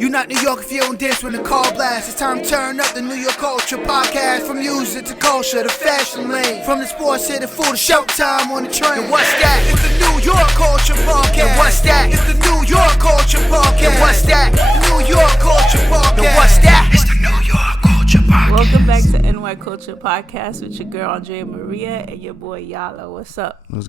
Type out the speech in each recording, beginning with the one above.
You not New York if you don't dance when the call blasts. It's time to turn up the New York culture podcast. From music to culture to fashion lane. From the sports to the food to showtime on the train. And what's that? It's the New York culture podcast. And what's that? It's the New York culture podcast. And what's that? New York culture podcast. And what's that? It's the New York culture podcast. Welcome back to NY Culture Podcast with your girl Andrea Maria and your boy Yala. What's up? What's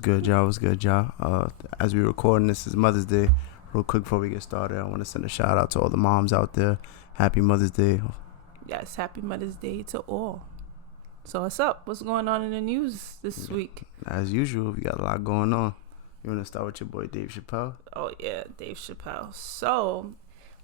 good, y'all? What's good, y'all? As we recording, this is Mother's Day. Real quick before we get started, I want to send a shout out to all the moms out there. Happy Mother's Day. Yes, happy Mother's Day to all. So what's up? What's going on in the news this week? As usual, we got a lot going on. You want to start with your boy Dave Chappelle? Oh yeah, Dave Chappelle. So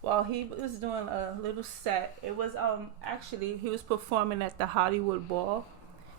while he was doing a little set, it was actually he was performing at the Hollywood Bowl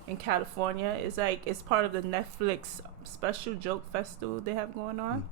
in California. It's part of the Netflix special joke festival they have going on.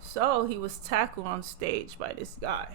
So he was tackled on stage by this guy.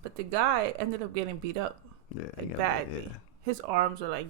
But the guy ended up getting beat up badly. Yeah. His arms were like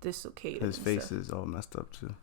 dislocated. His face is all messed up too.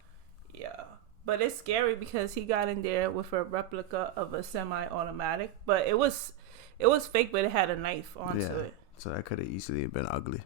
Yeah. But it's scary because he got in there with a replica of a semi-automatic. But it was fake, but it had a knife onto it. So that could have easily been ugly.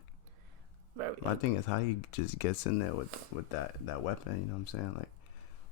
Very My thing is how he just gets in there with that weapon, you know what I'm saying? Like,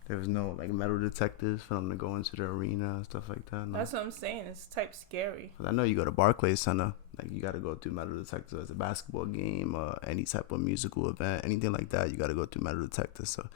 there was no like metal detectors for them to go into the arena and stuff like that. No. That's what I'm saying. It's type scary. I know you go to Barclays Center, like you got to go through metal detectors as a basketball game or any type of musical event, anything like that. You got to go through metal detectors. So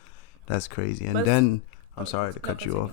that's crazy. And then I'm sorry to cut you off.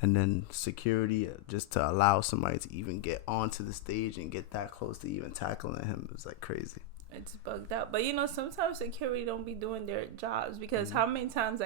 And then security just to allow somebody to even get onto the stage and get that close to even tackling him is like crazy. It's bugged out. But sometimes security don't be doing their jobs because how many times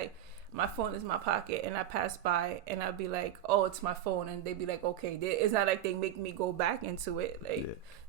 my phone is in my pocket and I pass by and I'd be like, oh, it's my phone. And they'd be like, okay. It's not like they make me go back into it.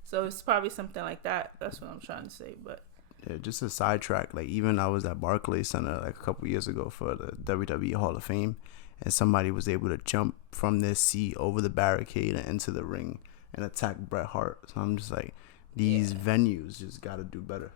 So it's probably something like that. That's what I'm trying to say. But yeah, just a sidetrack. Like even I was at Barclays Center like a couple years ago for the WWE Hall of Fame. And somebody was able to jump from their seat over the barricade and into the ring and attack Bret Hart. So I'm just like, these venues just got to do better.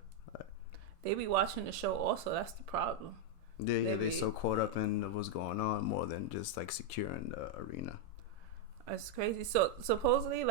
They be watching the show also. That's the problem. Yeah, they're so caught up in what's going on more than just like securing the arena. That's crazy. So supposedly,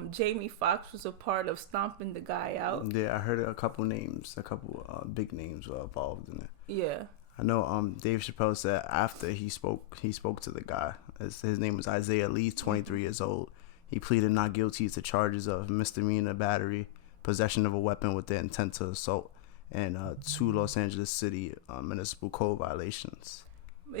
Jamie Foxx was a part of stomping the guy out. Yeah, I heard a couple big names were involved in it. Yeah, I know. Dave Chappelle said after he spoke to the guy. His name was Isaiah Lee, 23 years old. He pleaded not guilty to charges of misdemeanor battery, possession of a weapon with the intent to assault, and 2 Los Angeles City municipal code violations. But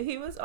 he was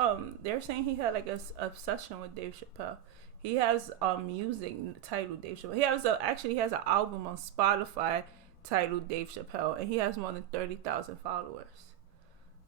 they're saying he had like a obsession with Dave Chappelle. He has music titled Dave Chappelle. He has an album on Spotify titled Dave Chappelle, and he has more than 30,000 followers.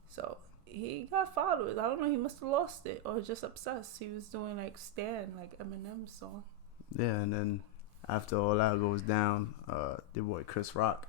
So he got followers. I don't know. He must have lost it or just obsessed. He was doing like Stan, like Eminem's song. Yeah, and then after all that goes down, your boy Chris Rock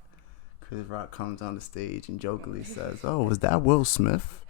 comes on the stage and jokingly says, "Oh, was that Will Smith?"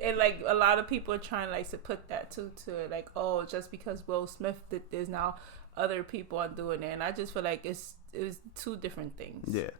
And like a lot of people are trying to put that to it, like, oh, just because Will Smith did this, now other people are doing it. And I just feel like it was two different things. Yeah,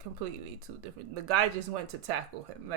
completely two different. The guy just went to tackle him,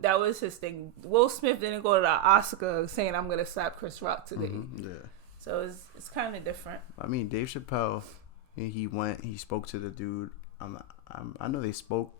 that was his thing. Will Smith didn't go to the Oscar saying, "I'm gonna slap Chris Rock today." Mm-hmm, yeah. So it's kind of different. I mean, Dave Chappelle, he spoke to the dude. I know they spoke,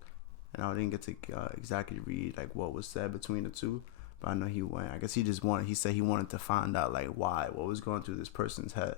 and I didn't get to exactly read like what was said between the two, but I know he went. I guess he said he wanted to find out like what was going through this person's head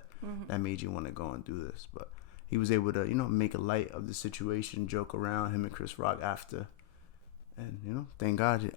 that made you want to go and do this. But he was able to, make a light of the situation, joke around him and Chris Rock after, and thank God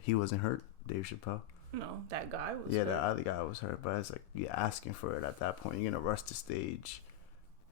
he wasn't hurt, Dave Chappelle. No, that guy was hurt. Yeah, the other guy was hurt, but it's like you're asking for it at that point. You're gonna rush the stage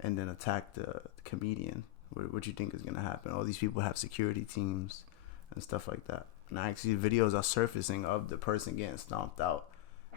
and then attack the comedian. What you think is gonna happen? All these people have security teams and stuff like that. And actually, videos are surfacing of the person getting stomped out,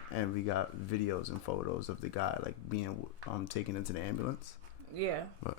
and we got videos and photos of the guy being taken into the ambulance. Yeah, but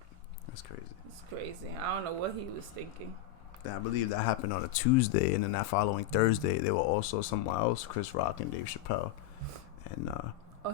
that's crazy. It's crazy. I don't know what he was thinking. I believe that happened on a Tuesday, and then that following Thursday, there were also someone else, Chris Rock and Dave Chappelle, and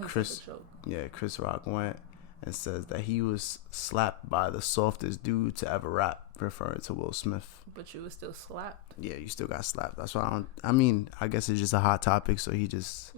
Chris Rock went and says that he was slapped by the softest dude to ever rap, referring to Will Smith. But you were still slapped. Yeah, you still got slapped. That's why I guess it's just a hot topic, so he's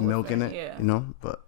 milking it, yeah. But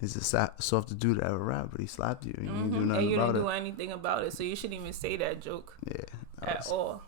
He's the softest dude to ever rap, but he slapped you. And you didn't do nothing and you about didn't it. do anything about it, so you shouldn't even say that joke. Yeah. At all.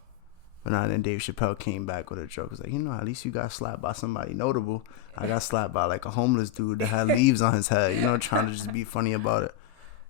But now then Dave Chappelle came back with a joke. It's like, at least you got slapped by somebody notable. I got slapped by like a homeless dude that had leaves on his head, trying to just be funny about it.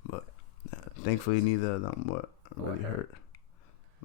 But thankfully neither of them were really hurt.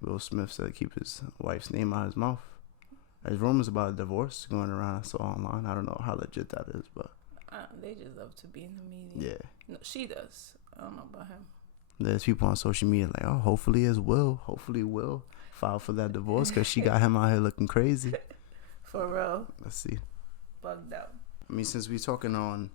Will Smith said keep his wife's name out of his mouth. There's rumors about a divorce going around. I saw online. I don't know how legit that is, but they just love to be in the media. Yeah. No, she does. I don't know about him. There's people on social media like, oh, hopefully Will file for that divorce because she got him out here looking crazy. For real. Let's see. Bugged out. I mean, since we're talking on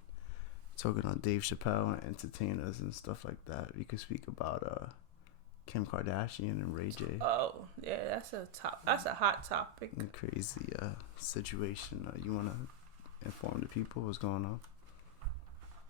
Dave Chappelle and entertainers and stuff like that, we could speak about Kim Kardashian and Ray J. Oh, yeah, that's a hot topic. Crazy situation. You want to inform the people what's going on?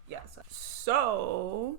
Yes. So,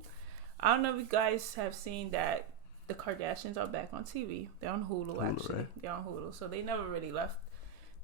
I don't know if you guys have seen that the Kardashians are back on TV. They're on Hulu actually. Right? They're on Hulu. So they never really left.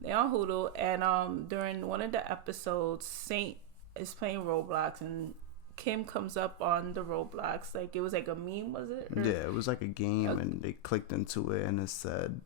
They're on Hulu, and during one of the episodes, Saint is playing Roblox, and Kim comes up on the Roblox. Like, it was like a meme, was it? Yeah, it was like a game, and they clicked into it, and it said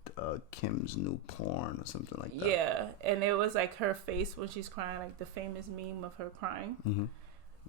Kim's new porn or something like that. Yeah, and it was like her face when she's crying, like the famous meme of her crying. Mm-hmm.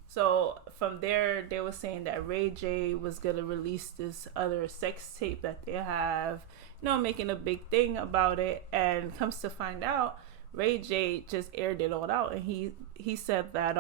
So from there, they were saying that Ray J was going to release this other sex tape that they have, making a big thing about it. And comes to find out, Ray J just aired it all out. And he said that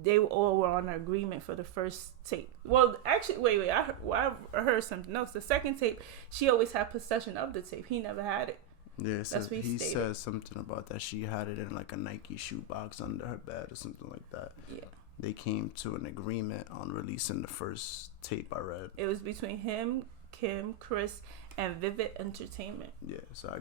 they all were on an agreement for the first tape. Well, actually, wait, I heard something else. The second tape, she always had possession of the tape. He never had it. Yeah, so he said something about that. She had it in like a Nike shoebox under her bed or something like that. Yeah. They came to an agreement on releasing the first tape, I read. It was between him, Kim, Chris, and Vivid Entertainment. Yeah, so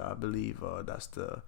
I believe that's the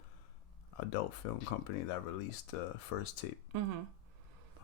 adult film company that released the first tape. Mm-hmm.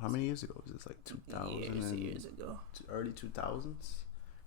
How many years ago? Was this like 2000? Years ago. Early 2000s?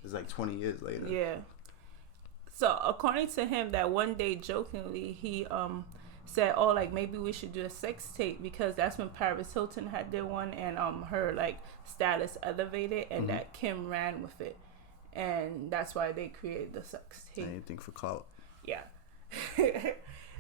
It's like 20 years later. Yeah. So according to him, that one day jokingly he said, "Oh, like maybe we should do a sex tape because that's when Paris Hilton had their one and her like status elevated and that Kim ran with it, and that's why they created the sex tape." Anything for clout. Yeah.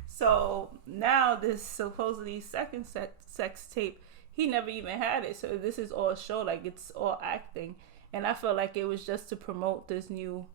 So now this supposedly second sex tape, he never even had it. So this is all show, like it's all acting, and I feel like it was just to promote this new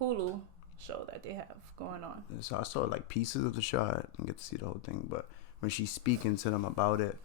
Hulu show that they have going on. So I saw like pieces of the show. I didn't get to see the whole thing, but when she's speaking to them about it,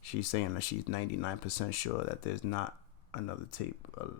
she's saying that she's 99% sure that there's not another tape,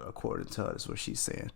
according to her. That's what she's saying.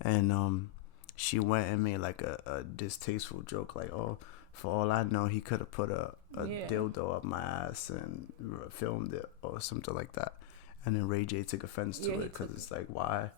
And she went and made like a distasteful joke, like, oh, for all I know, he could have put a dildo up my ass and filmed it or something like that. And then Ray J took offense to it because it's like, why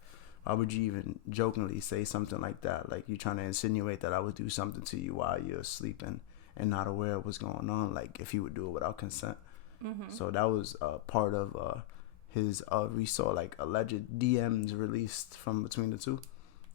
would you even jokingly say something like that? Like, you're trying to insinuate that I would do something to you while you're sleeping and not aware of what's going on, like if he would do it without consent. Mm-hmm. So that was part of his, we saw like alleged DMs released from between the two.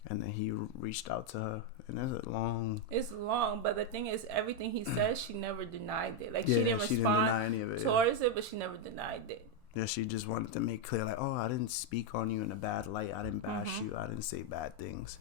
And then he reached out to her. And it's long, but the thing is, everything he says, she never denied it. Like, she didn't respond deny any of it, towards it, but she never denied it. Yeah, she just wanted to make clear, like, oh, I didn't speak on you in a bad light. I didn't bash you. I didn't say bad things.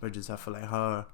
But just, I feel like her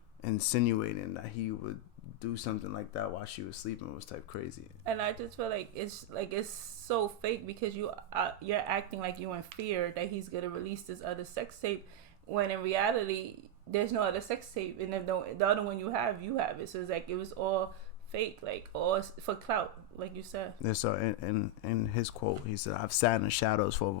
insinuating that he would do something like that while she was sleeping was type crazy. And I just feel like it's so fake because you're acting like you're in fear that he's going to release this other sex tape when in reality there's no other sex tape, and if the other one you have it. So it's like it was all fake, like all for clout, like you said. Yeah, so in his quote, he said, "I've sat in the shadows for over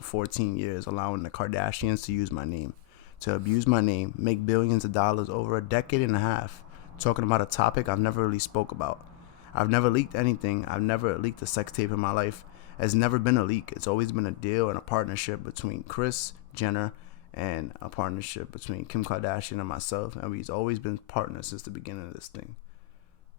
14 years, allowing the Kardashians to use my name, to abuse my name, make billions of dollars over a decade and a half, talking about a topic I've never really spoke about. I've never leaked anything. I've never leaked a sex tape in my life. It's never been a leak. It's always been a deal and a partnership between Kris Jenner and a partnership between Kim Kardashian and myself, and we've always been partners since the beginning of this thing."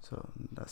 So that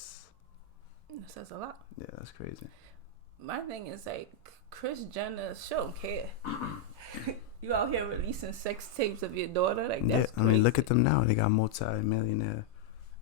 says a lot. Yeah, that's crazy. My thing is like Kris Jenner, she don't care. You out here releasing sex tapes of your daughter, like that's crazy. I mean, look at them now. They got multi-millionaire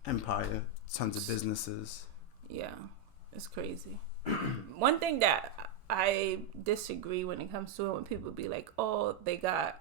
empire, tons of businesses. Yeah, it's crazy. One thing that I disagree when it comes to it. When people be like, "Oh, they got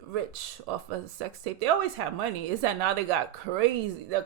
rich off a sex tape," they always have money. It's that now they got the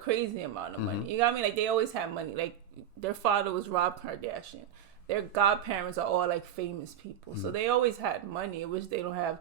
crazy amount of money. You know what I mean? Like they always have money. Like their father was Rob Kardashian. Their godparents are all like famous people, so they always had money, which they don't have.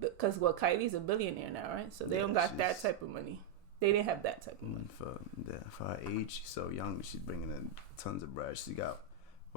Because Kylie's a billionaire now, right? So they don't got that type of money. They didn't have that type of money. For her age, she's so young. She's bringing in tons of bread. She got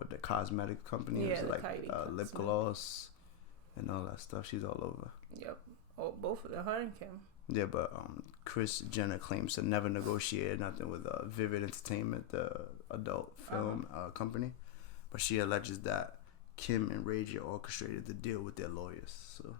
the cosmetic companies, like lip gloss and all that stuff. She's all over. Yep. Oh, both of them, her and Kim. Yeah, but Kris Jenner claims to never negotiate nothing with Vivid Entertainment, the adult film company, but she alleges that Kim and Ray J orchestrated the deal with their lawyers. So.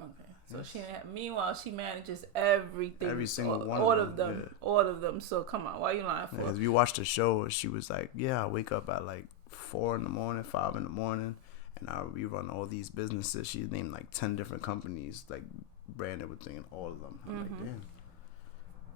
Okay, so meanwhile she manages everything, every single one, all of them. So come on, why are you lying for? As we watched the show, she was like, "Yeah, I wake up at like 4 in the morning, 5 in the morning, and we run all these businesses." She named like 10 different companies, like branded within all of them. I'm like, damn.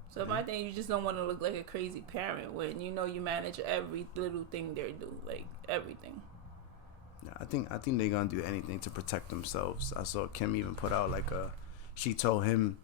So my thing, you just don't want to look like a crazy parent when you know you manage every little thing they do, like everything. I think they're gonna do anything to protect themselves. I saw Kim even put out she told him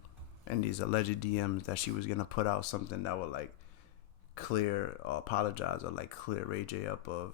in these alleged DMs that she was gonna put out something that would like clear or apologize or like clear Ray J up of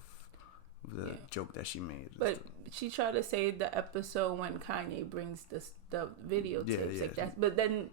the joke that she made. But she tried to say the episode when Kanye brings the videotapes like that. But then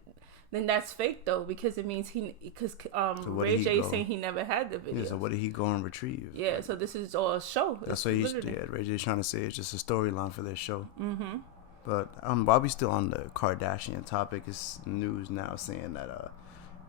that's fake though, because it means Ray J saying he never had the video. Yeah, so what did he go and retrieve? Yeah, so this is all a show. That's what Ray J's trying to say. It's just a storyline for their show. Mm-hmm. But while we still on the Kardashian topic, it's news now saying that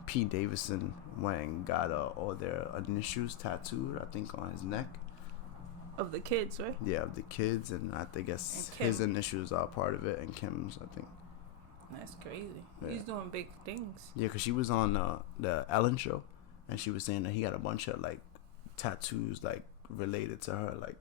Pete Davidson went and got all their initials tattooed, I think, on his neck. Of the kids, right? Yeah, of the kids, and I guess his initials are part of it, and Kim's, I think. That's crazy. Yeah. He's doing big things. Yeah, because she was on the Ellen show, and she was saying that he got a bunch of like tattoos like related to her, like,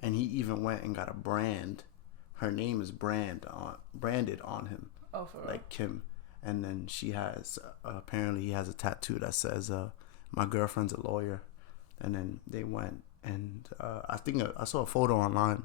and he even went and got a brand. Her name is branded on him. Oh, for real? Like Kim, and then she has apparently he has a tattoo that says "My girlfriend's a lawyer," and then they went and I think I saw a photo online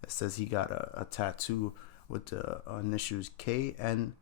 that says he got a tattoo with the initials KNSCP.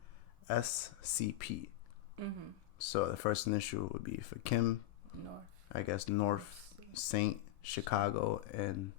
Mm-hmm. So the first initial would be for Kim, North. I guess North, Saint, Chicago, and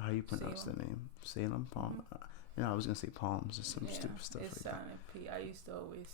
how you pronounce the name? Salem, Palm. Mm-hmm. I was gonna say Palms or some stupid stuff like that. P. I used to always.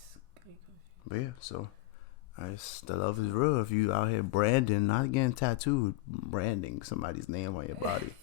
But yeah, so the love is real. If you out here branding, not getting tattooed, branding somebody's name on your body.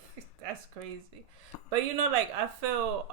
That's crazy. But I feel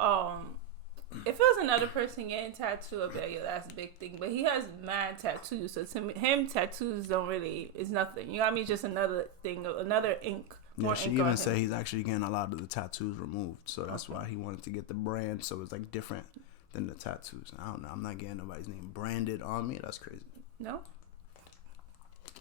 if it was another person getting tattooed, I'd be like, yo, that's a big thing. But he has mad tattoos, so to him, tattoos don't really is nothing. You know what I mean? Just another thing, another ink. Yeah, she even said he's actually getting a lot of the tattoos removed, so that's why he wanted to get the brand, so it's like different than the tattoos. I don't know. I'm not getting nobody's name branded on me. That's crazy. No.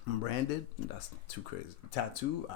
Branded? That's too crazy. Tattoo?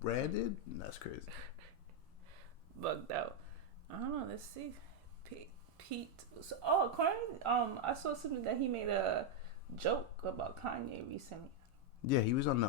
Branded? That's crazy. Bugged out. I don't know. Let's see. Pete. I saw something that he made a joke about Kanye recently. Yeah, he was on the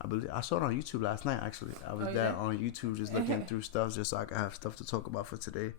I believe I saw it on YouTube last night. Actually, I was on YouTube just looking through stuff just so I could have stuff to talk about for today.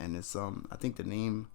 And it's I think the name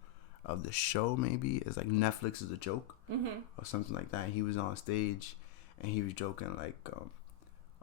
of the show maybe is like Netflix is a joke or something like that. And he was on stage and he was joking like,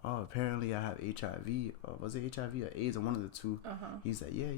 oh, apparently I have HIV. Was it HIV or AIDS or one of the two? He's like, yeah.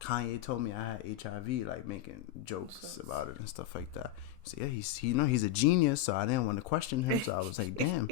Kanye told me I had HIV, like making jokes about it and stuff like that. So yeah, he's a genius. So I didn't want to question him. So I was like, damn,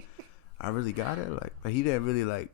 I really got it. Like, but he didn't really like.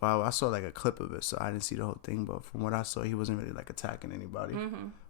Wow, I saw like a clip of it, so I didn't see the whole thing. But from what I saw, he wasn't really like attacking anybody,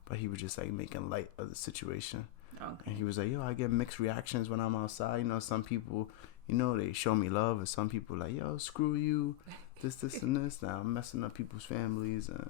but he was just like making light of the situation. Okay. And he was like, yo, I get mixed reactions when I'm outside. Some people, they show me love, and some people like, yo, screw you, this, and this. Now I'm messing up people's families and.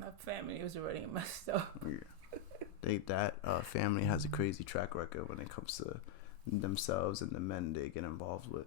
My family was already messed up. Yeah, that family has a crazy track record when it comes to themselves and the men they get involved with.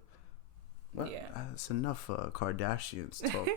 Well, that's enough Kardashians talk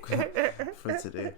for today.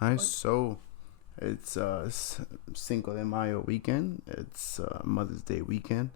Nice. So it's Cinco de Mayo weekend. It's Mother's Day weekend,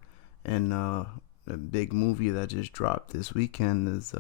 and the big movie that just dropped this weekend is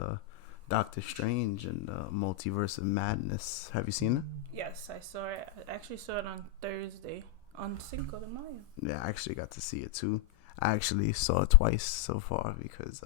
Doctor Strange and the Multiverse of Madness. Have you seen it? Yes, I saw it. I actually saw it on Thursday on Cinco de Mayo. Yeah, I actually got to see it too. I actually saw it twice so far because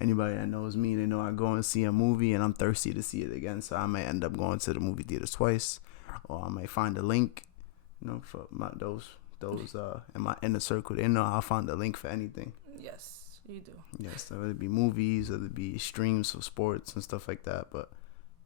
anybody that knows me, they know I go and see a movie and I'm thirsty to see it again. So I might end up going to the movie theaters twice, or I might find a link, for those in my inner circle. They know I'll find a link for anything. Yes, you do. Yes, so it'd be movies, or it'd be streams for sports and stuff like that. But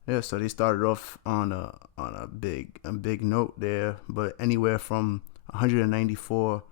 yeah, so they started off on a big note there, but anywhere from 194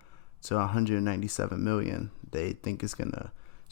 to 197 million they think it's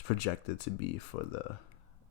projected to be for the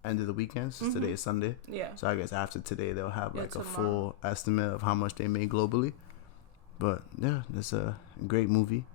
end of the weekend. So today is Sunday. Yeah. So I guess after today they'll have like a tomorrow. full estimate of how much they made globally. But yeah, it's a great movie.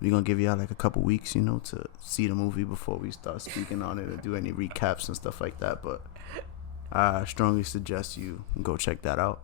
We're gonna give y'all like a couple weeks, to see the movie before we start speaking on it or do any recaps and stuff like that. But I strongly suggest you go check that out.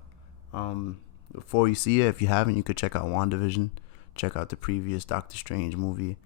Before you see it, if you haven't, you could check out WandaVision, check out the previous Doctor Strange movie,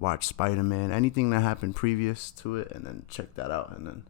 watch Spider-Man, anything that happened previous to it, and then check that out, and then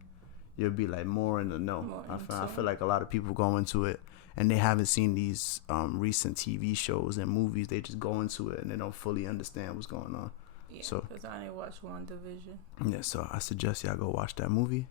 you'll be like more in the know. I feel like a lot of people go into it and they haven't seen these recent TV shows and movies. They just go into it and they don't fully understand what's going on. Yeah, so because I didn't watch WandaVision. Yeah, so I suggest y'all go watch that movie.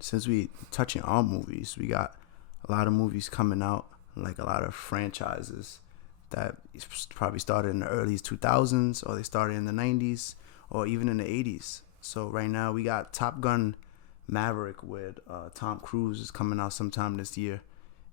Since we touching on movies, we got a lot of movies coming out, like a lot of franchises that probably started in the early 2000s, or they started in the 90s, or even in the 80s. So right now we got Top Gun Maverick with Tom Cruise is coming out sometime this year,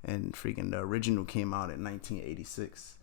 and freaking the original came out in 1986.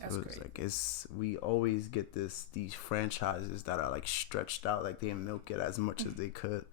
That's so it's great. We always get these franchises that are like stretched out, like they milk it as much as they could.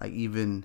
Like even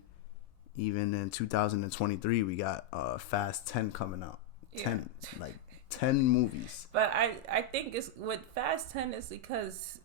in 2023 we got Fast 10 coming out. 10 movies. But I think it's with Fast 10 is because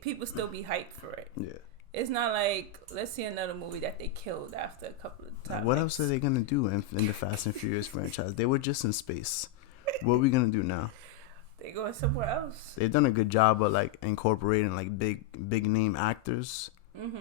people still be hyped for it. Yeah. It's not like, let's see another movie that they killed after a couple of times. What else are they gonna do in the Fast and Furious franchise? They were just in space. What are we gonna do now? They going somewhere else. They've done a good job of like incorporating like big name actors.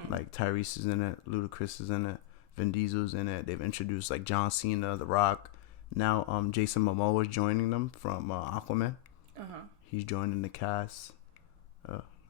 Like Tyrese is in it, Ludacris is in it, Vin Diesel's in it. They've introduced like John Cena, The Rock. Now Jason Momoa is joining them from Aquaman. He's joining the cast.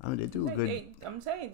They do good. I'm saying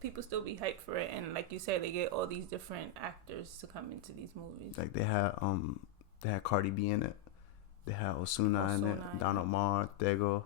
people still be hyped for it, and like you said, they get all these different actors to come into these movies. Like they had Cardi B in it. They had Ozuna in it, Don Omar, Tego.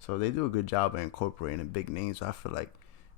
So they do a good job of incorporating big names. I feel like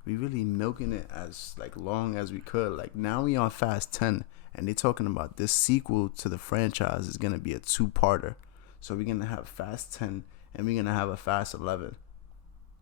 we really milking it as like long as we could. Like now we on Fast 10, and they talking about this sequel to the franchise is gonna be a 2-parter. So we're gonna have Fast 10 and we're gonna have a Fast 11.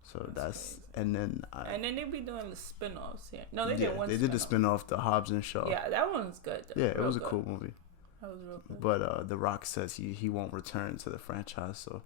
So that's and then they be doing the spin-offs here. No, they did one. They did the spin-off, the Hobbs and Shaw. Yeah, that one's good. Yeah, it was a cool movie. That was real good. But The Rock says he won't return to the franchise, so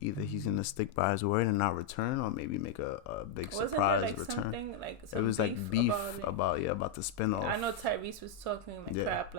either he's gonna stick by his word and not return, or maybe make a big surprise return. It was like beef about the spin-off. I know Tyrese was talking crap,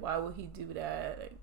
why would he do that? Like,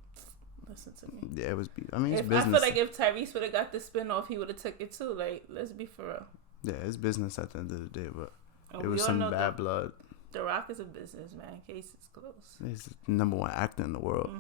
listen to me. Yeah, it was beef. I mean, it's business. I business. feel like if Tyrese would have got the spin-off, he would have took it too. Like, let's be for real. Yeah, it's business at the end of the day, but it was some bad blood. The Rock is a businessman. Case is closed. He's the number 1 actor in the world.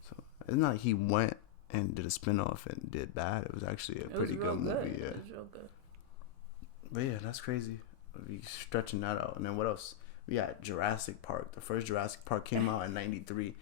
So it's not like he went and did a spin-off and did bad. It was actually a pretty good movie. Yeah. It was real good. But yeah, that's crazy. We stretching that out. And then what else? We got Jurassic Park. The first Jurassic Park came out in 93.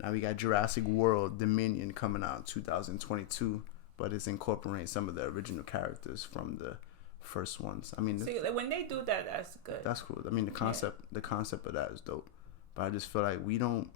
Now we got Jurassic World Dominion coming out in 2022. But it's incorporating some of the original characters from the first ones. I mean, when they do that, that's good. That's cool. I mean, the concept of that is dope. But I just feel like we don't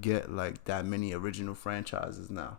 get like that many original franchises now.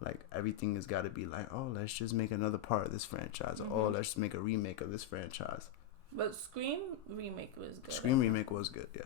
Like everything has got to be like, oh, let's just make another part of this franchise, or oh, let's just make a remake of this franchise. But Scream remake was good. Scream remake was good, yeah.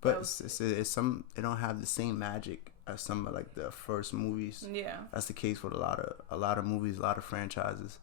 But it's some, it don't have the same magic as some of like the first movies. Yeah, that's the case with a lot of movies, a lot of franchises.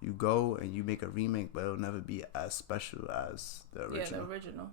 You go and you make a remake, but it'll never be as special as the original. Yeah, the original.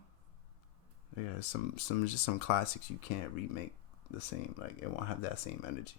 Yeah, some classics you can't remake the same. Like it won't have that same energy.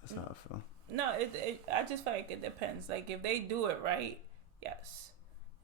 That's how I feel. No, I just feel like it depends. Like if they do it right, yes.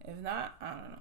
If not, I don't know.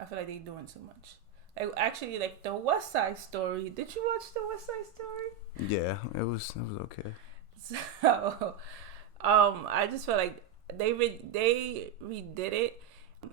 I feel like they doing too much. Like actually, like the West Side Story. Did you watch the West Side Story? Yeah, it was okay. So, I just feel like they redid it,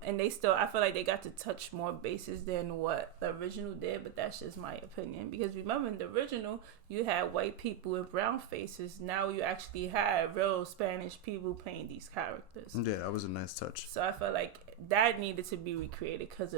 and they still. I feel like they got to touch more bases than what the original did, but that's just my opinion. Because remember, in the original, you had white people with brown faces. Now you actually have real Spanish people playing these characters. Yeah, that was a nice touch. So I felt like that needed to be recreated because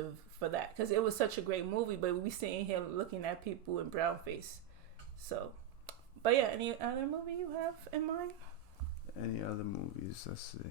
it was such a great movie. But we sitting here looking at people in brown face. So, but yeah, any other movie you have in mind? Any other movies? Let's see.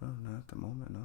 Oh, not at the moment. No,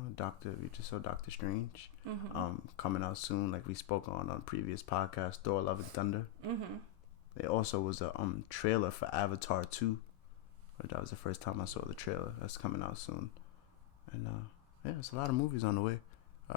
we just saw Doctor Strange. Mm-hmm. Coming out soon, like we spoke on previous podcast. Thor: Love and Thunder. Mm-hmm. There also was a trailer for Avatar 2. That was the first time I saw the trailer. That's coming out soon. And yeah, it's a lot of movies on the way.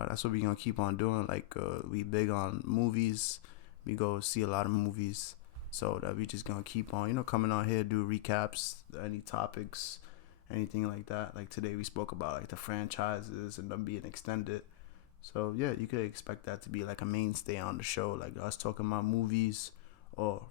That's what we're gonna keep on doing. Like we big on movies. We go see a lot of movies. So that we just gonna keep on, coming on here, do recaps, any topics, anything like that. Like today we spoke about like the franchises and them being extended. So yeah, you could expect that to be like a mainstay on the show, like us talking about movies, or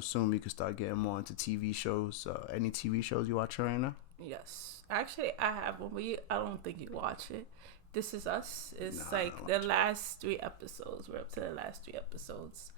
soon we could start getting more into TV shows. Any TV shows you watching right now? Yes, actually I have one, but I don't think you watch it. This Is Us. It's like the last 3 episodes. We're up to the last 3 episodes.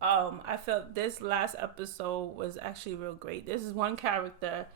I felt this last episode was actually real great. This is one character.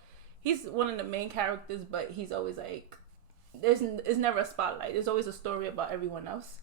He's one of the main characters, but he's always like, it's never a spotlight. There's always a story about everyone else.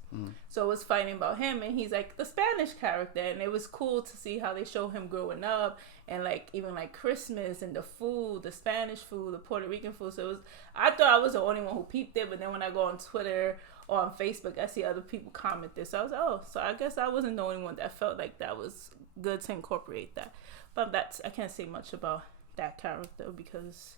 So it was fighting about him, and he's like the Spanish character, and it was cool to see how they show him growing up, and like even like Christmas and the food, the Spanish food, the Puerto Rican food. So I thought I was the only one who peeped it, but then when I go on Twitter or on Facebook, I see other people comment this. So I was like, oh, so I guess I wasn't the only one that felt like that was good to incorporate that. But I can't say much about that character because,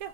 yeah.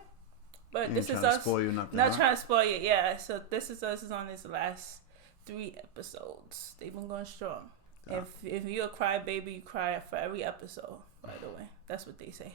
But This Is Us. Not trying to spoil you, yeah. So This Is Us is on its last 3 episodes. They've been going strong. Yeah. If you're a crybaby, you cry for every episode. By the way, that's what they say.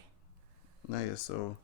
Nice. So,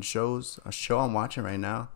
shows. A show I'm watching right now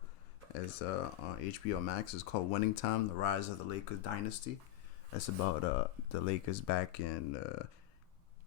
is on HBO Max. It's called Winning Time: The Rise of the Lakers Dynasty. That's about the Lakers back in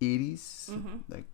80s, like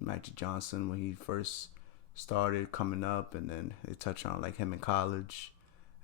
Magic Johnson when he first started coming up, and then they touch on like him in college,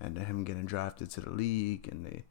and then him getting drafted to the league, and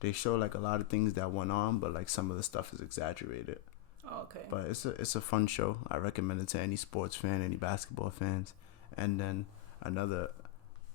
they show like a lot of things that went on, but like some of the stuff is exaggerated. Oh, okay. But it's a fun show. I recommend it to any sports fan, any basketball fans. And then another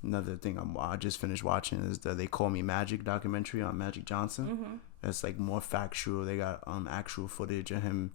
thing I just finished watching is the They Call Me Magic documentary on Magic Johnson. That's like more factual. They got actual footage of him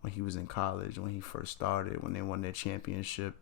when he was in college, when he first started, when they won their championship.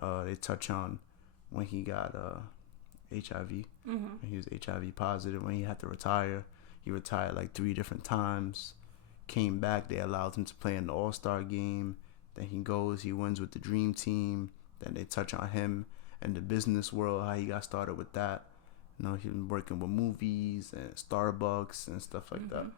They touch on when he got HIV. When he was HIV positive, when he had to retire. He retired like 3 different times. Came back, they allowed him to play in the All-Star game. Then he wins with the Dream Team. Then they touch on him and the business world, how he got started with that. He's been working with movies and Starbucks and stuff like that.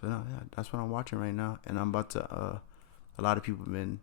So yeah, that's what I'm watching right now. And I'm about to, a lot of people have been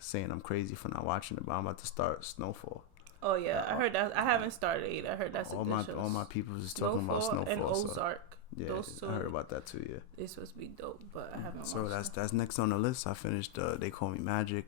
saying I'm crazy for not watching it, but I'm about to start Snowfall. Oh yeah, I heard that. I haven't started either. I heard that's all my people was talking about Snowfall and Ozark. So, yeah, those 2, I heard about that too. Yeah, it's supposed to be dope, but I haven't. So watched that's next on the list. I finished They Call Me Magic.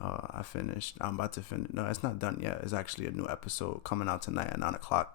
I'm about to finish. No, it's not done yet. It's actually a new episode coming out tonight at 9:00.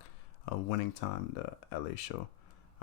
Winning Time, the LA show.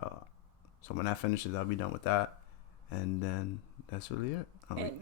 So when that finishes, I'll be done with that, and then that's really it.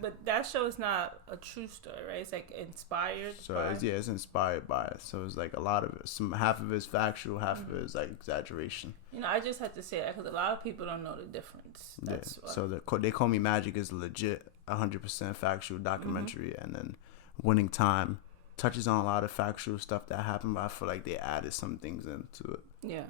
But that show is not a true story, right? It's like inspired. So it's inspired by it. So it's like a lot of it. Half of it's factual, half of it is like exaggeration. I just had to say that because a lot of people don't know the difference. That's why. So They Call Me Magic is legit, 100% factual documentary, and then Winning Time touches on a lot of factual stuff that happened, but I feel like they added some things into it. Yeah,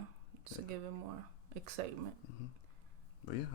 to give it more excitement. But yeah,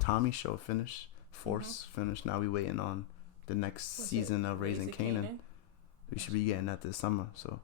Tommy show finished. Force finished. Now we waiting on the next season of Raising Kanan. We should be getting that this summer. So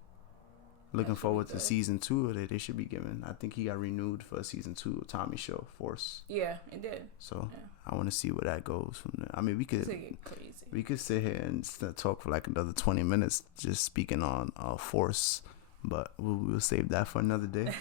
looking forward to season 2 of it. They should be giving. I think he got renewed for season 2 of Tommy show Force. Yeah, it did. So I want to see where that goes from there. We could sit here and talk for like another 20 minutes just speaking on Force but we'll save that for another day.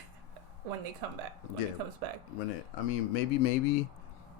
When they come back. When it comes back. Maybe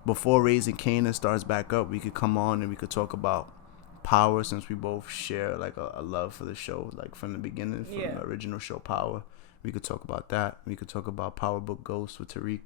before Raising Canaan starts back up, we could come on and we could talk about Power, since we both share like a love for the show, like from the beginning, from the original show Power. We could talk about that. We could talk about Power Book Ghost with Tariq.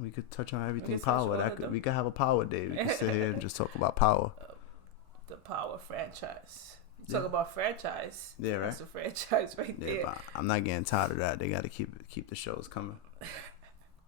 We could touch on everything Power. We could have a Power day. We could sit here and just talk about Power. The Power franchise. Talk about franchise. Yeah, right. That's a franchise right there. But I'm not getting tired of that. They got to keep the shows coming.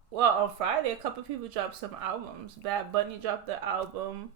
Well, on Friday, a couple people dropped some albums. Bad Bunny dropped the album.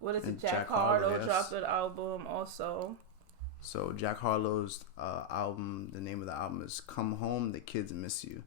What is it? Jack Harlow dropped an album also. So Jack Harlow's album, the name of the album is Come Home, The Kids Miss You.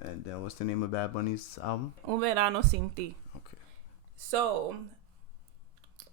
And then what's the name of Bad Bunny's album? Un Verano Sin Ti. Okay. So,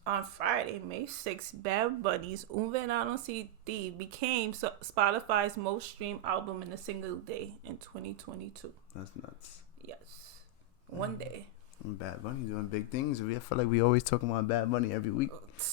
on Friday, May 6th, Bad Bunny's Un Verano Sin Ti became Spotify's most streamed album in a single day in 2022. That's nuts. Yes. One day. Bad Bunny doing big things. I feel like we always talking about Bad Bunny every week.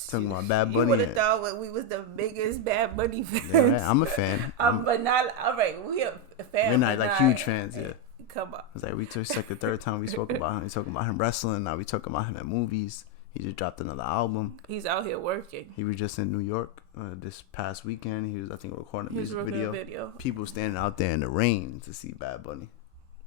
Talking about Bad Bunny. You would have thought we was the biggest Bad Bunny fans. Yeah, right. I'm a fan. But not all right. We are a fan. We're not like huge fans. Yeah. Come on. It's like it's like the third time we spoke about him. We talking about him wrestling. Now we talking about him at movies. He just dropped another album. He's out here working. He was just in New York this past weekend. He was, I think, recording a music video. People standing out there in the rain to see Bad Bunny.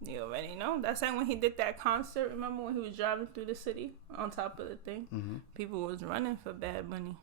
You already know. That's like when he did that concert. Remember when he was driving through the city on top of the thing? Mm-hmm. People was running for Bad Bunny.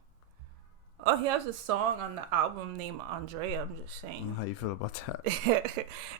Oh, he has a song on the album named Andrea. I'm just saying. How you feel about that?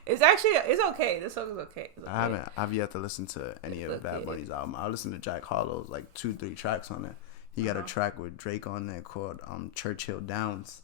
it's okay. The song is okay. It's okay. I've yet to listen to any of Bad Bunny's album. I listened to Jack Harlow's like 2-3 tracks on it. He got a track with Drake on there called Churchill Downs.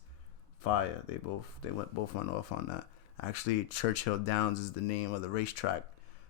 Fire. They both went off on that. Actually, Churchill Downs is the name of the racetrack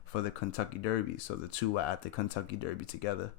for the Kentucky Derby. So the two were at the Kentucky Derby together.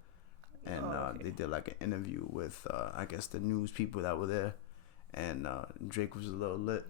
And they did like an interview with, I guess, the news people that were there. And Drake was a little lit.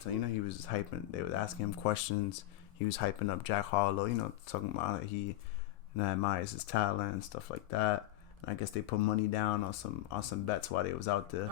So, he was hyping. They was asking him questions. He was hyping up Jack Harlow, talking about how he admires his talent and stuff like that. And I guess they put money down on some bets while they was out there.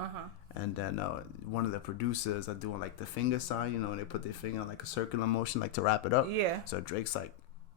And then one of the producers are doing like the finger sign, and they put their finger on like a circular motion, like to wrap it up. Yeah. So Drake's like,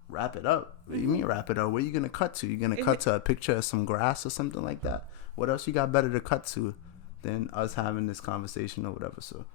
wrap it up? What do you mean wrap it up? Where you gonna cut to? You gonna cut to a picture of some grass or something like that? What else you got better to cut to than us having this conversation or whatever? So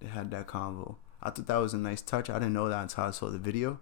they had that convo. I thought that was a nice touch. I didn't know that until I saw the video,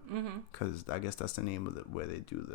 because I guess that's the name of where they do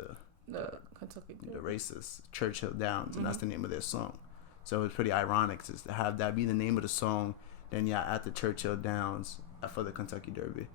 the Kentucky the races, Churchill Downs, and that's the name of their song. So it's pretty ironic to have that be the name of the song. Then at the Churchill Downs for the Kentucky Derby.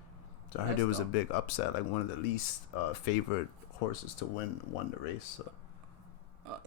So I heard there was a big upset, like one of the least favored horses to won the race. So.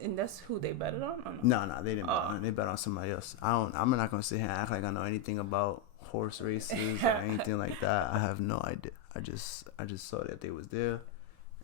And that's who they betted on? Or no, they didn't bet on. They bet on somebody else. I'm not gonna sit here and act like I know anything about horse races or anything like that. I have no idea. I just saw that they was there,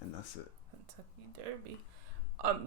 and that's it. Kentucky Derby.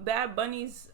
Bad Bunny's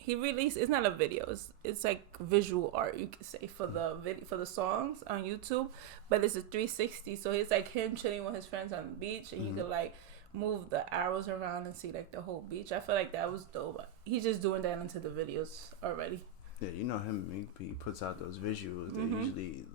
he released, it's not a video, it's like visual art, you could say, for the songs on YouTube, but it's a 360, so it's like him chilling with his friends on the beach, and you could like move the arrows around and see like the whole beach. I feel like that was dope. He's just doing that into the videos already. Yeah, him, he puts out those visuals. They usually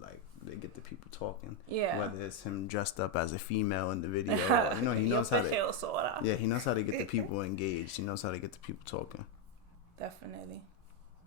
they get the people talking. Yeah. Whether it's him dressed up as a female in the video, he knows how to. Yeah, he knows how to get the people engaged. He knows how to get the people talking. Definitely.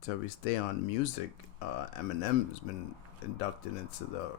So we stay on music. Eminem has been inducted into the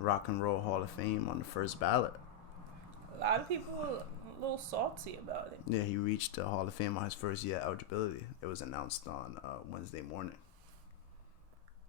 Rock and Roll Hall of Fame on the first ballot. A lot of people are a little salty about it. Yeah, he reached the Hall of Fame on his first year eligibility. It was announced on Wednesday morning.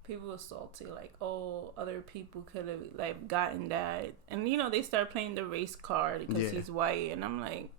People were salty, like, oh, other people could have like gotten that, and they start playing the race card because he's white, and I'm like,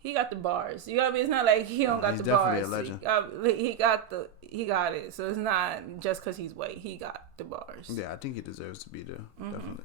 he got the bars. You know what I mean? It's not like he don't got the bars. He's definitely a legend. He got it. So it's not just because he's white. He got the bars. Yeah, I think he deserves to be there. Definitely.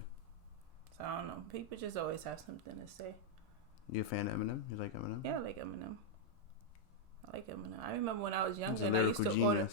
So I don't know. People just always have something to say. You a fan of Eminem? You like Eminem? Yeah, I like Eminem. I remember when I was younger, and I used to order.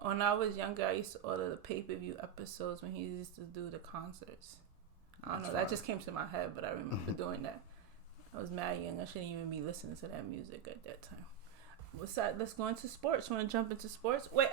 When I was younger, I used to order the pay-per-view episodes when he used to do the concerts. I don't know. That just came to my head, but I remember doing that. I was mad young. I shouldn't even be listening to that music at that time. What's that? Let's go into sports. Want to jump into sports? Wait,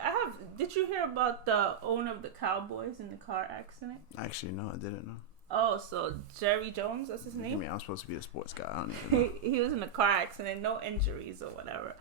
Did you hear about the owner of the Cowboys in the car accident? Actually, no, I didn't know. Oh, so Jerry Jones, that's his name? I mean, I'm supposed to be a sports guy. I don't even know. He was in a car accident, no injuries or whatever.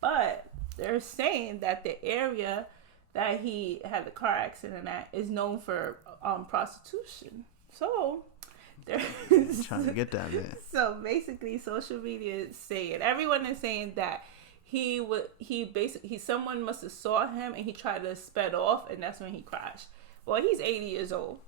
But they're saying that the area that he had the car accident at is known for prostitution. So they're trying to get that man. So basically, social media is saying, everyone is saying that someone must have saw him and he tried to sped off, and that's when he crashed. Well, he's 80 years old,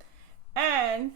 and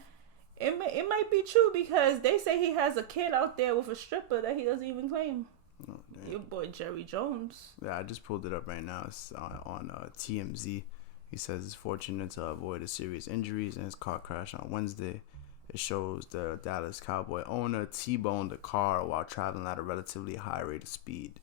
it might be true because they say he has a kid out there with a stripper that he doesn't even claim. Oh, Your boy Jerry Jones. Yeah, I just pulled it up right now. It's on TMZ. He says he's fortunate to avoid a serious injuries in his car crash on Wednesday. It shows the Dallas Cowboy owner T-boned the car while traveling at a relatively high rate of speed.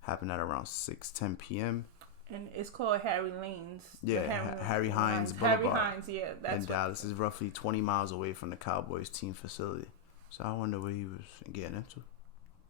Happened at around 6:10 p.m. And it's called Harry Lanes. Yeah, Harry Hines Boulevard. Harry Hines, yeah. And Dallas is roughly 20 miles away from the Cowboys team facility. So I wonder what he was getting into.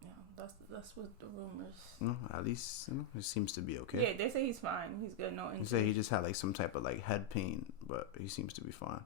Yeah, that's what the rumors. No, at least it seems to be okay. Yeah, they say he's fine. He's good, no injury. They say he just had like some type of like head pain, but he seems to be fine.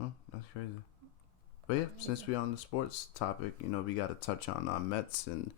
Oh, that's crazy. But yeah, since we're on the sports topic, we got to touch on Mets and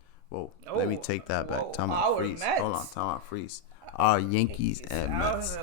let me take that back. Time out, freeze. Mets. Hold on, time out, freeze. Our Yankees and Mets.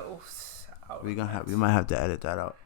We might have to edit that out.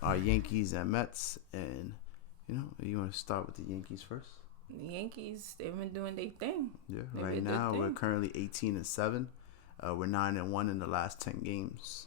Our Yankees and Mets, and you want to start with the Yankees first? The Yankees, they've been doing their thing. Yeah, right now we're currently 18-7. We're 9-1 in the last 10 games.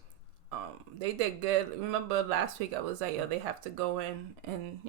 They did good. Remember last week I was like, they have to go in and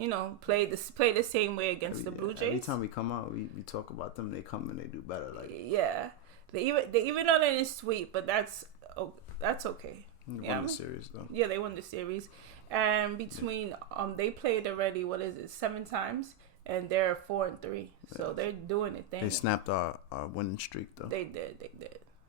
play the same way against the Blue Jays. Every time we come out, we talk about them. They come and they do better. Like they even though they didn't sweep, but that's okay. They won the series though. Yeah, they won the series, and between they played already 7 times, and they're 4-3. So they're doing it. They snapped our winning streak though. They did.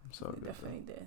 So they definitely did.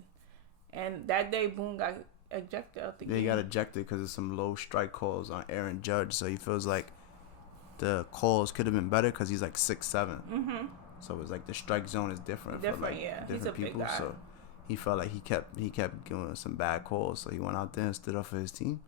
And that day, Boone got ejected out the game. He got ejected because of some low strike calls on Aaron Judge. So he feels like the calls could have been better because he's like 6'7". Mm-hmm. So it's like the strike zone is different for like different he's a people. Big guy. So he felt like he kept giving some bad calls. So he went out there and stood up for his team.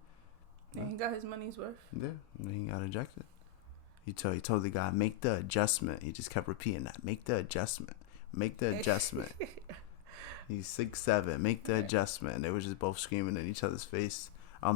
And he got his money's worth. Yeah, and then he got ejected. He told the guy, make the adjustment. He just kept repeating that. Make the adjustment. Make the adjustment. He's 6'7". Make the adjustment. And they were just both screaming in each other's face.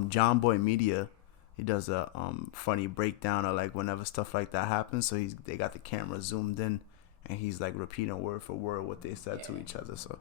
John Boy Media, he does a funny breakdown of like whenever stuff like that happens. So they got the camera zoomed in, and he's like repeating word for word what they said to each other. So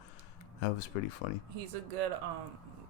that was pretty funny. He's a good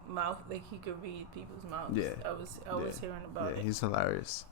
mouth. Like he could read people's mouths. Yeah, I was hearing about it. He's hilarious.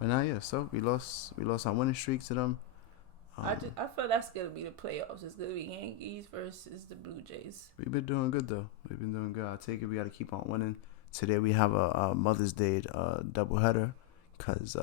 But now so we lost our winning streak to them. I feel that's gonna be the playoffs. It's gonna be Yankees versus the Blue Jays. We've been doing good though. We've been doing good. I'll take it. We got to keep on winning. Today we have a Mother's Day doubleheader because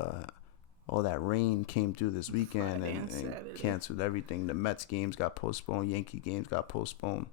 all that rain came through this weekend and canceled everything. The Mets games got postponed. Yankee games got postponed.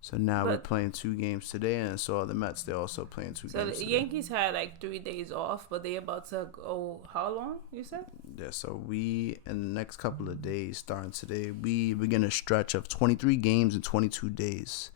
So now we're playing 2 games today, and so the Mets, they're also playing 2 games So the today. Yankees had like 3 days off, but they about to go how long, you said? Yeah, so we, in the next couple of days, starting today, we begin a stretch of 23 games in 22 days.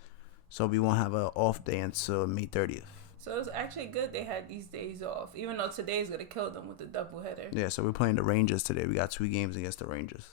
So we won't have an off day until May 30th. So it's actually good they had these days off, even though today's going to kill them with the doubleheader. Yeah, so we're playing the Rangers today. We got 2 games against the Rangers.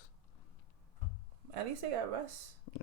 At least they got rest. Yeah.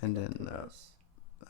And then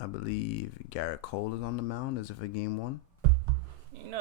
I believe Garrett Cole is on the mound as if a game 1.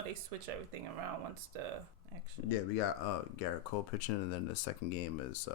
They switch everything around once the action. Yeah, we got Garrett Cole pitching, and then the second game is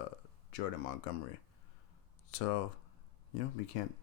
Jordan Montgomery. So, we can't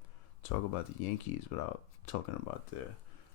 talk about the Yankees without talking about the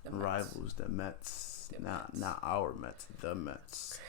rivals, the Mets. Not our Mets, the Mets.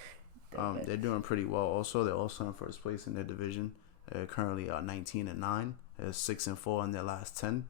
They're doing pretty well. Also, they're also in first place in their division. They're currently 19-9. They're 6-4 in their last 10.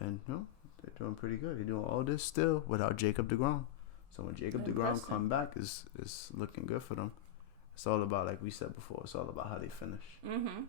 And they're doing pretty good. They're doing all this still without Jacob deGrom. So when Jacob deGrom come back, is looking good for them. It's all about, like we said before, it's all about how they finish. Mm-hmm.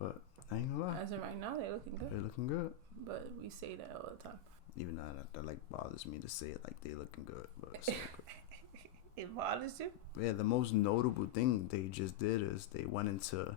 But I ain't gonna lie. As of right now, they're looking good. They're looking good. But we say that all the time. Even though that like bothers me to say it like they looking good, but it's okay. It bothers you? Yeah, the most notable thing they just did is they went into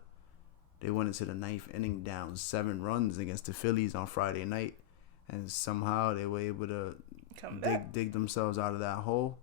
They went into the ninth inning down 7 runs against the Phillies on Friday night, and somehow they were able to dig themselves out of that hole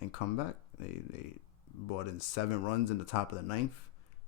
and come back. They brought in 7 runs in the top of the ninth,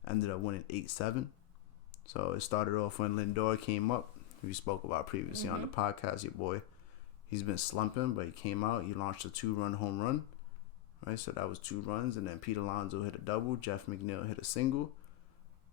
ended up winning 8-7. So it started off when Lindor came up. We spoke about previously on the podcast. Your boy, he's been slumping, but he came out. He launched a 2-run home run, right? So that was 2 runs, and then Pete Alonso hit a double. Jeff McNeil hit a single,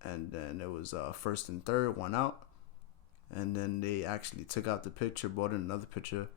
and then there was first and third, 1 out, and then they actually took out the pitcher, brought in another pitcher,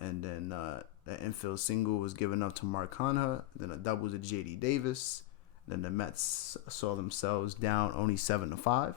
and then the infield single was given up to Mark Hanna. Then a double to J.D. Davis. Then the Mets saw themselves down only 7-5.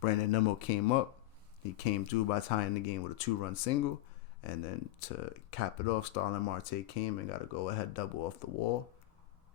Brandon Nimmo came up. He came through by tying the game with a 2-run single. And then to cap it off, Starlin Marte came and got a go-ahead double off the wall.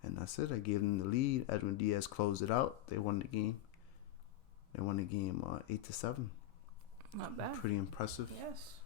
And that's it. I gave them the lead. Edwin Diaz closed it out. They won the game. They won the game 8-7. Not bad. Pretty impressive. Yes.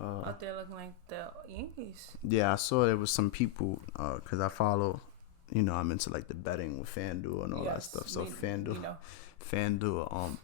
Out there looking like the Yankees. Yeah, I saw there was some people, because I follow, I'm into like the betting with FanDuel and all that stuff. So FanDuel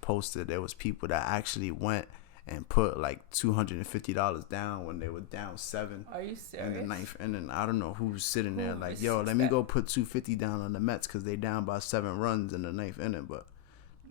posted there was people that actually went and put like $250 down when they were down 7. Are you serious? In the ninth inning. I don't know who's sitting there like, yo, let me go put $250 down on the Mets because they down by 7 runs in the ninth inning. But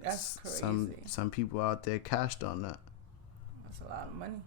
that's crazy. Some people out there cashed on that. That's a lot of money.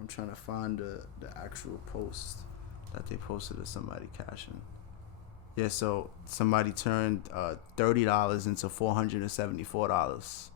I'm trying to find the actual post that they posted of somebody cashing. Yeah, so somebody turned $30 into $474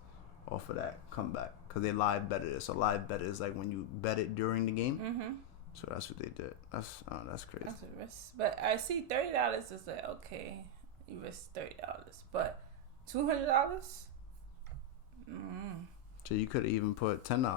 off of that comeback because they live betted it. So live bet is like when you bet it during the game. Mm-hmm. So that's what they did. That's crazy. That's a risk. But I see $30 is like, okay, you risk $30, but $200. So you could have even put $10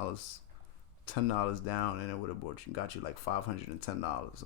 down, and it would have got you like $510.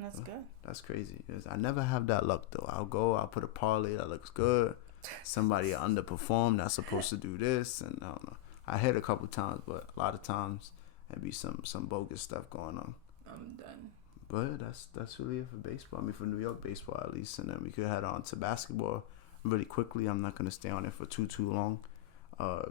That's good. That's crazy. I never have that luck though. I'll put a parlay that looks good. Somebody underperformed that's supposed to do this, and I don't know. I hit a couple times, but a lot of times there'd be some bogus stuff going on. I'm done. But that's really it for baseball. I mean, for New York baseball at least, and then we could head on to basketball really quickly. I'm not gonna stay on it for too long.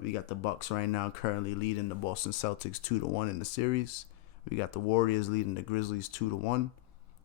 We got the Bucks right now currently leading the Boston Celtics 2-1 in the series. We got the Warriors leading the Grizzlies 2-1.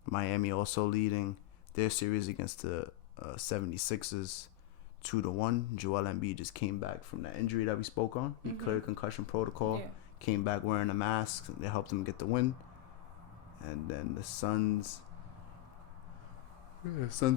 Miami also leading their series against the 76ers 2-1. Joel Embiid just came back from that injury that we spoke on. He cleared concussion protocol. Yeah. Came back wearing a mask. They helped him get the win. And then the Suns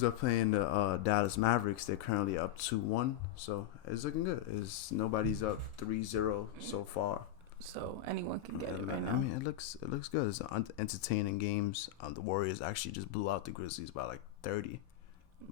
are playing the Dallas Mavericks. They're currently up 2-1. So it's looking good. Nobody's up 3-0 so far. So anyone can get it right now. I mean, it looks good. It's entertaining games. The Warriors actually just blew out the Grizzlies by like 30.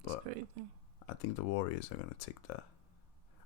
That's crazy. I think the Warriors are gonna take that.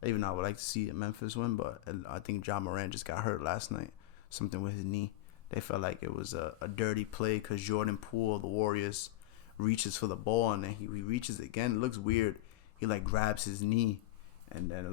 Even though I would like to see Memphis win, but I think Ja Morant just got hurt last night. Something with his knee. They felt like it was a dirty play because Jordan Poole of the Warriors reaches for the ball and then he reaches again. It looks weird. He like grabs his knee. And then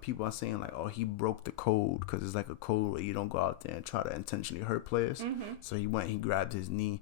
people are saying like, oh, he broke the code because it's like a code where you don't go out there and try to intentionally hurt players. Mm-hmm. So he grabbed his knee,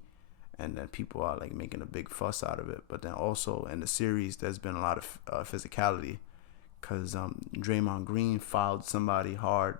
and then people are like making a big fuss out of it. But then also in the series, there's been a lot of physicality because Draymond Green fouled somebody hard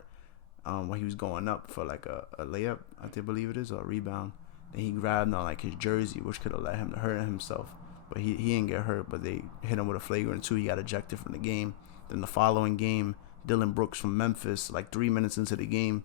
when he was going up for like a layup, I believe it is, or a rebound. And he grabbed on like his jersey, which could have led him to hurt himself. But he didn't get hurt, but they hit him with a flagrant 2. He got ejected from the game. Then the following game, Dylan Brooks from Memphis, like 3 minutes into the game,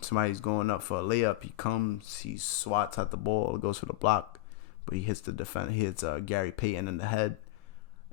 somebody's going up for a layup. He comes, he swats at the ball, goes for the block, but he hits the defender. He hits Gary Payton in the head,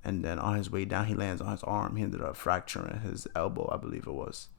and then on his way down, he lands on his arm. He ended up fracturing his elbow, I believe it was.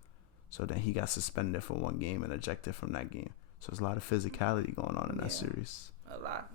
So then he got suspended for 1 game and ejected from that game. So there's a lot of physicality going on in that series. A lot.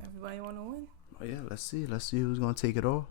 Everybody want to win. Oh yeah, let's see who's gonna take it all.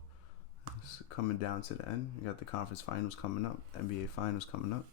It's coming down to the end. We got the conference finals coming up, NBA finals coming up.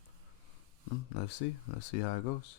Let's see how it goes.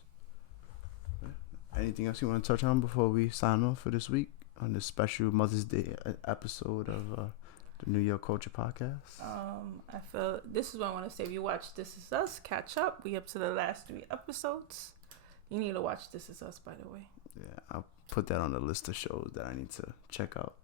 Anything else you want to touch on before we sign off for this week on this special Mother's Day episode of the New York Culture Podcast? I feel this is what I want to say. If you watch This Is Us, catch up. We up to the last 3 episodes. You need to watch This Is Us, by the way. Yeah, I'll put that on the list of shows that I need to check out.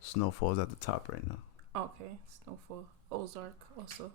Snowfall's at the top right now. Okay, Snowfall. Ozark also.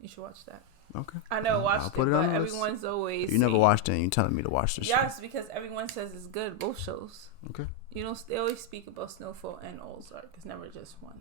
You should watch that. Okay. I never watched it, but on everyone's always. You never watched it, and you telling me to watch this? Yes, because everyone says it's good. Both shows. Okay. You know, they always speak about Snowfall and Ozark. It's never just one.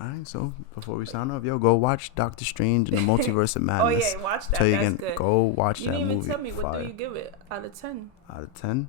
Alright, so before we sign off, yo, go watch Doctor Strange and the Multiverse of Madness. Oh yeah, watch that. Tell you That's again, good. go watch that movie. You didn't even tell me Fire. what do you give it out of 10? Out of 10,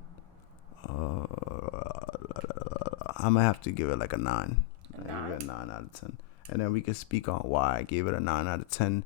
I'm gonna have to give it like a 9. I give it a 9 out of 10, and then we can speak on why I gave it a 9 out of 10.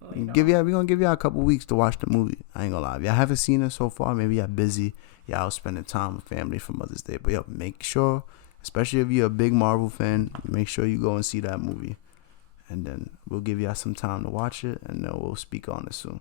We're gonna give y'all a couple weeks to watch the movie. I ain't gonna lie. If y'all haven't seen it so far, maybe y'all busy. Y'all spending time with family for Mother's Day. But yo, make sure, especially if you're a big Marvel fan, make sure you go and see that movie. And then we'll give y'all some time to watch it, and then we'll speak on it soon.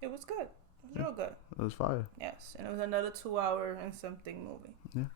It was good. It was real good. It was fire. Yes, and it was another 2-hour and something movie. Yeah,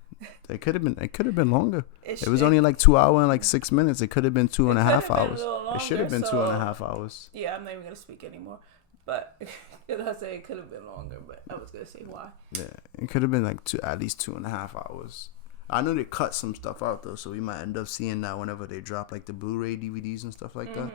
it could have been longer. It was only like 2 hours and like 6 minutes. It could have been 2.5 hours. It should have been 2.5 hours. Yeah, I'm not even gonna speak anymore. But I say it could have been longer, but I was gonna say why. Yeah, it could have been like at least 2.5 hours. I know they cut some stuff out though, so we might end up seeing that whenever they drop like the Blu-ray DVDs and stuff like that.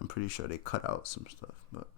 I'm pretty sure they cut out some stuff, but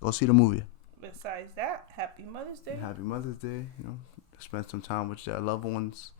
go see the movie. Besides that, Happy Mother's Day. Happy Mother's Day. You know, spend some time with your loved ones.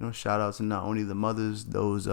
You know, shout out to not only the mothers, those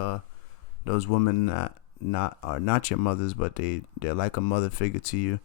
women that are not your mothers, but they're like a mother figure to you,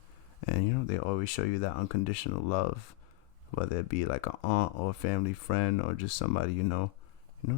and you know they always show you that unconditional love, whether it be like an aunt or a family friend or just somebody you know,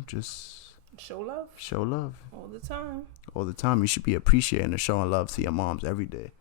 just show love. Show love all the time. All the time. You should be appreciating and showing love to your moms every day.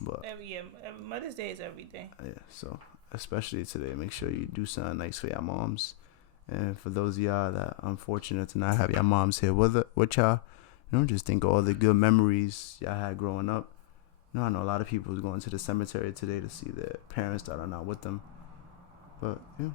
But every Mother's Day is every day. Yeah, so especially today, make sure you do something nice for your moms. And for those of y'all that are unfortunate to not have your moms here with y'all, you know, just think of all the good memories y'all had growing up. You know, I know a lot of people was going to the cemetery today to see their parents that are not with them. But yeah,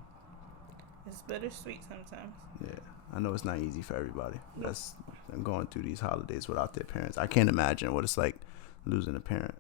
it's bittersweet sometimes. Yeah, I know it's not easy for everybody. That's going through these holidays without their parents. I can't imagine what it's like losing a parent.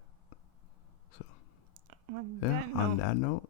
On that note.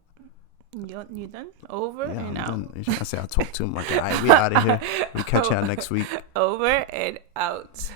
You done? Over and out. Done. I say I talk too much. All right, we out of here. We catch y'all next week. Over and out.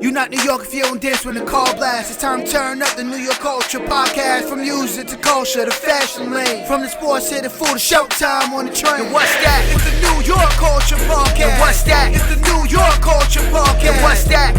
You not New York if you don't dance when the call blast. It's time to turn up the New York culture podcast. From music to culture to fashion lane. From the sports to the food to showtime on the train. And what's that? It's the New York culture podcast. And what's that? It's the New York culture podcast. And what's that?